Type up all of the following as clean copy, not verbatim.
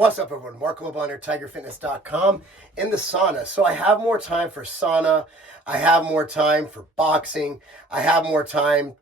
What's up, everyone? Marc Lobliner, tigerfitness.com in the sauna. So I have more time for sauna. I have more time for boxing. I have more time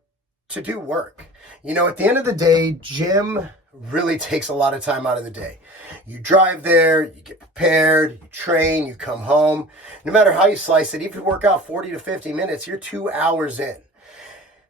to do work. You know, at the end of the day, gym really takes a lot of time out of the day. You drive there, you get prepared, you train, you come home. No matter how you slice it, even if you work out 40 to 50 minutes, you're 2 hours in.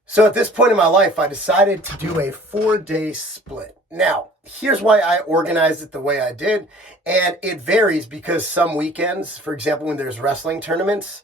So at this point in my life, I decided to do a 4-day split. Now, here's why I organized it the way I did. And it varies because some weekends, for example, when there's wrestling tournaments,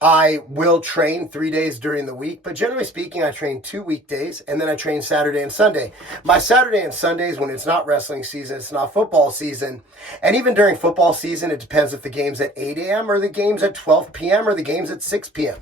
I will train 3 days during the week. But generally speaking, I train 2 weekdays and then I train Saturday and Sunday. My Saturday and Sundays, when it's not wrestling season, it's not football season. And even during football season, it depends if the game's at 8 a.m. or the game's at 12 p.m. or the game's at 6 p.m.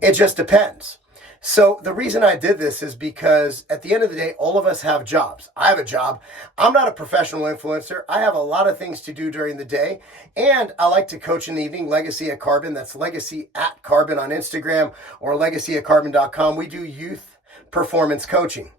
It just depends. So the reason I did this is because at the end of the day, all of us have jobs. I have a job. I'm not a professional influencer. I have a lot of things to do during the day. And I like to coach in the evening, Legacy at Carbon. That's Legacy at Carbon on Instagram or legacyatcarbon.com. We do youth performance coaching.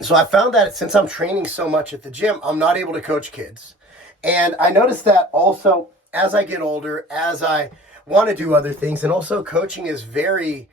So I found that since I'm training so much at the gym, I'm not able to coach kids. And I noticed that also as I get older, as I want to do other things, and also coaching is very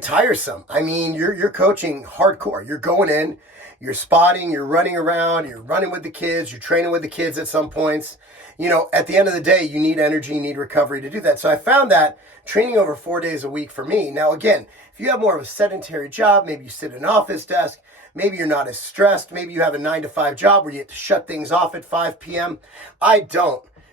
tiresome. I mean, you're coaching hardcore. You're going in, you're spotting, you're running around, you're running with the kids, you're training with the kids at some points. You know, at the end of the day, you need energy, you need recovery to do that. So I found that training over 4 days a week for me. Now, again, if you have more of a sedentary job, maybe you sit at an office desk, maybe you're not as stressed, maybe you have a 9-to-5 job where you have to shut things off at 5 p.m. I don't.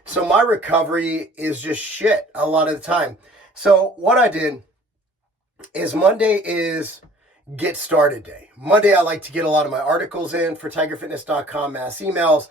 So my recovery is just shit a lot of the time. So what I did is Monday is get started day. Monday, I like to get a lot of my articles in for tigerfitness.com, mass emails.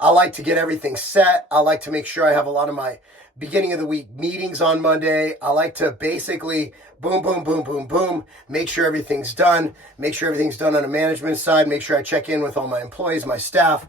I like to get everything set. I like to make sure I have a lot of my beginning of the week meetings on Monday. I like to basically boom, boom, boom, boom, boom, make sure everything's done, make sure everything's done on a management side, make sure I check in with all my employees, my staff.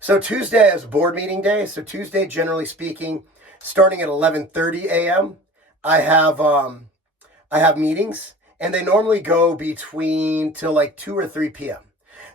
So Tuesday is board meeting day. So Tuesday, generally speaking, starting at 11:30 a.m., I have meetings, and they normally go between till like 2 or 3 p.m.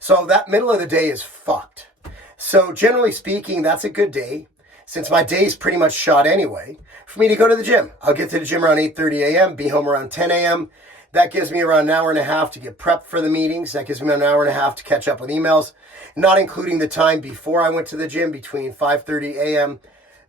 So that middle of the day is fucked. So generally speaking, that's a good day, since my day's pretty much shot anyway, for me to go to the gym. I'll get to the gym around 8:30 a.m., be home around 10 a.m. That gives me around an hour and a half to get prepped for the meetings. That gives me an hour and a half to catch up with emails, not including the time before I went to the gym between 5:30 a.m.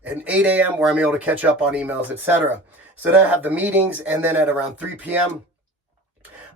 and 8 a.m. where I'm able to catch up on emails, etc. So then I have the meetings, and then at around 3 p.m.,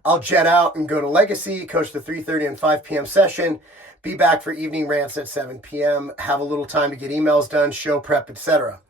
I'll jet out and go to Legacy, coach the 3:30 and 5 p.m. session, be back for evening rants at 7 p.m., have a little time to get emails done, show prep, etc.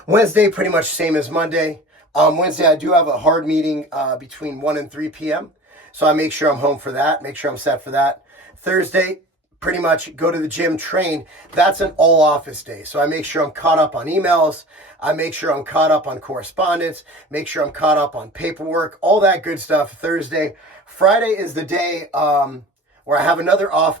Wednesday, pretty much same as Monday. Wednesday, I do have a hard meeting between 1 and 3 p.m. So I make sure I'm home for that, make sure I'm set for that. Thursday, pretty much go to the gym, train. That's an all office day. So I make sure I'm caught up on emails. I make sure I'm caught up on correspondence, make sure I'm caught up on paperwork, all that good stuff Thursday. Friday is the day where I have another off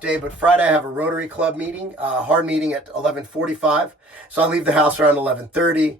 day, but Friday I have a Rotary Club meeting, hard meeting at 11:45. So I leave the house around 11:30.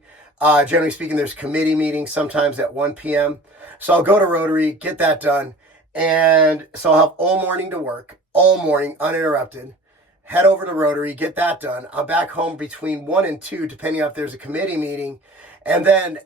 Generally speaking, there's committee meetings sometimes at 1 p.m. So I'll go to Rotary, get that done. And so I'll have all morning to work, all morning, uninterrupted. Head over to Rotary, get that done. I'm back home between 1 and 2, depending on if there's a committee meeting. And then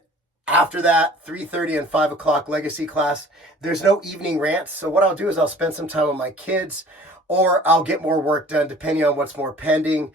after that, 3:30 and 5 o'clock Legacy class. There's no evening rants. So what I'll do is I'll spend some time with my kids, or I'll get more work done depending on what's more pending.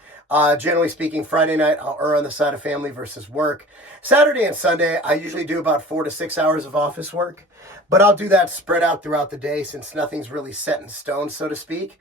Generally speaking, Friday night, I'll err on the side of family versus work. Saturday and Sunday, I usually do about 4 to 6 hours of office work, but I'll do that spread out throughout the day since nothing's really set in stone, so to speak.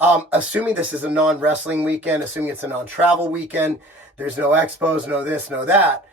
Assuming this is a non-wrestling weekend, assuming it's a non-travel weekend, there's no expos, no this, no that.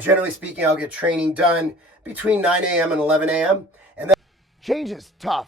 Generally speaking, I'll get training done between 9 a.m. and 11 a.m. And then change is tough.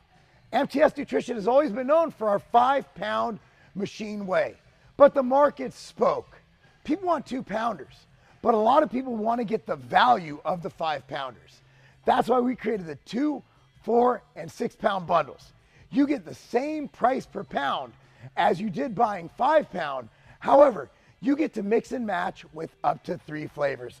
MTS Nutrition has always been known for our 5-pound machine weigh, but the market spoke. People want 2-pounders, but a lot of people want to get the value of the 5-pounders. That's why we created the 2, 4, and 6-pound bundles. You get the same price per pound as you did buying 5-pound. However, you get to mix and match with up to 3 flavors.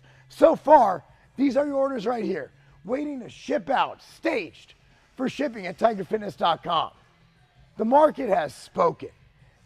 So far, these are your orders right here, waiting to ship out, staged for shipping at tigerfitness.com. The market has spoken,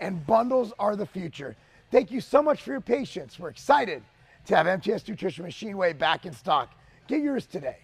and bundles are the future. Thank you so much for your patience. We're excited to have MTS Nutrition Machine Whey back in stock. Get yours today.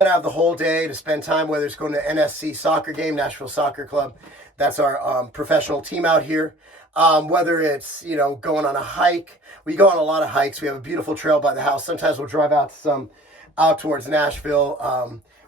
Gonna have the whole day to spend time, whether it's going to NSC soccer game, Nashville Soccer Club. That's our professional team out here. Whether it's, going on a hike. We go on a lot of hikes. We have a beautiful trail by the house. Sometimes we'll drive out towards Nashville.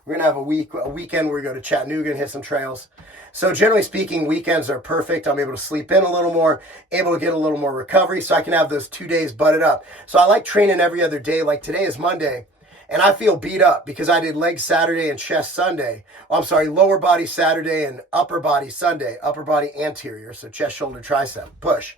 We're going to have a weekend where we go to Chattanooga and hit some trails. So generally speaking, weekends are perfect. I'm able to sleep in a little more, able to get a little more recovery, so I can have those 2 days butted up. So I like training every other day. Like today is Monday, and I feel beat up because I did legs Saturday and chest Sunday. Oh, I'm sorry, lower body Saturday and upper body Sunday. Upper body anterior, so chest, shoulder, tricep, push.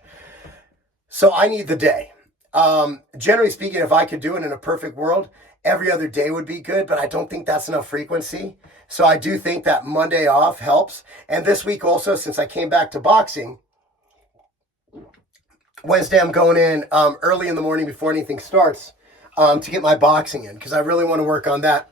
So I need the day. Generally speaking, if I could do it in a perfect world, every other day would be good, but I don't think that's enough frequency. So I do think that Monday off helps. And this week also, since I came back to boxing, Wednesday I'm going in early in the morning before anything starts to get my boxing in, because I really want to work on that.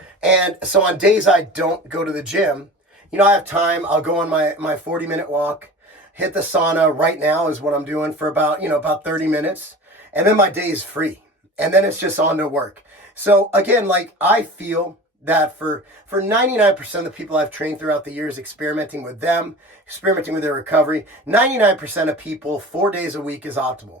And so on days I don't go to the gym, I have time. I'll go on my 40-minute walk, hit the sauna. Right now is what I'm doing for about 30 minutes. And then my day is free. And then it's just on to work. So again, I feel that for 99% of the people I've trained throughout the years, experimenting with them, experimenting with their recovery, 99% of people, 4 days a week is optimal.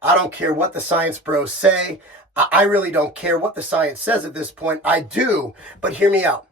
I don't care what the science bros say. I really don't care what the science says at this point. I do, but hear me out.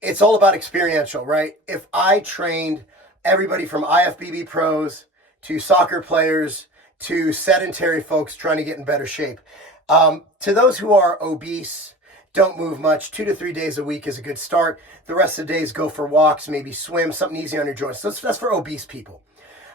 It's all about experiential, right? If I trained everybody from IFBB pros to soccer players to sedentary folks trying to get in better shape, to those who are obese, don't move much, 2 to 3 days a week is a good start. The rest of the days go for walks, maybe swim, something easy on your joints. So that's for obese people.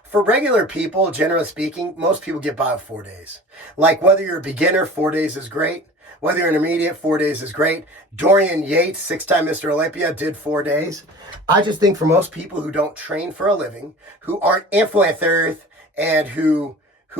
For regular people, generally speaking, most people get by with 4 days. Like whether you're a beginner, 4 days is great. Whether you're intermediate, 4 days is great. Dorian Yates, 6-time Mr. Olympia, did 4 days. I just think for most people who don't train for a living, who aren't influencers, and who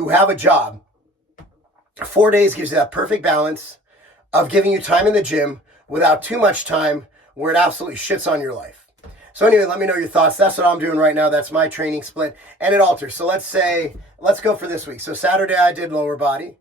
have a job, 4 days gives you that perfect balance of giving you time in the gym without too much time where it absolutely shits on your life. So anyway, let me know your thoughts. That's what I'm doing right now. That's my training split, and it alters. So let's go for this week. So Saturday I did lower body.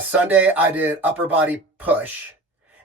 Sunday I did upper body push.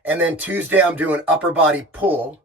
And then Tuesday I'm doing upper body pull.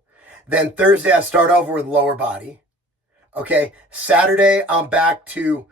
Then Thursday I start over with lower body. Okay. Saturday I'm back to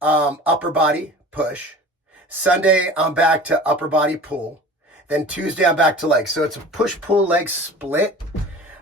upper body push. Sunday I'm back to upper body pull. Then Tuesday I'm back to legs. So it's a push-pull leg split,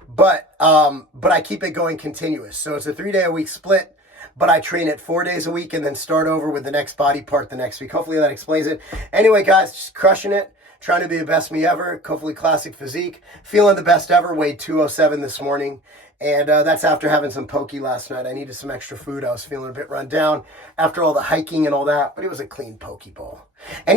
but I keep it going continuous. So it's a 3-day-a-week split, but I train it 4 days a week and then start over with the next body part the next week. Hopefully that explains it. Anyway, guys, just crushing it. Trying to be the best me ever. Hopefully classic physique. Feeling the best ever. Weighed 207 this morning. And that's after having some pokey last night. I needed some extra food. I was feeling a bit run down after all the hiking and all that. But it was a clean poke bowl. And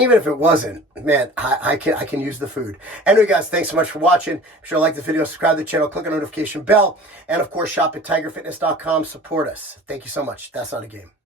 even if it wasn't, man, I can use the food. Anyway, guys, thanks so much for watching. Be sure to like the video, subscribe to the channel, click on the notification bell. And, of course, shop at tigerfitness.com. Support us. Thank you so much. That's not a game.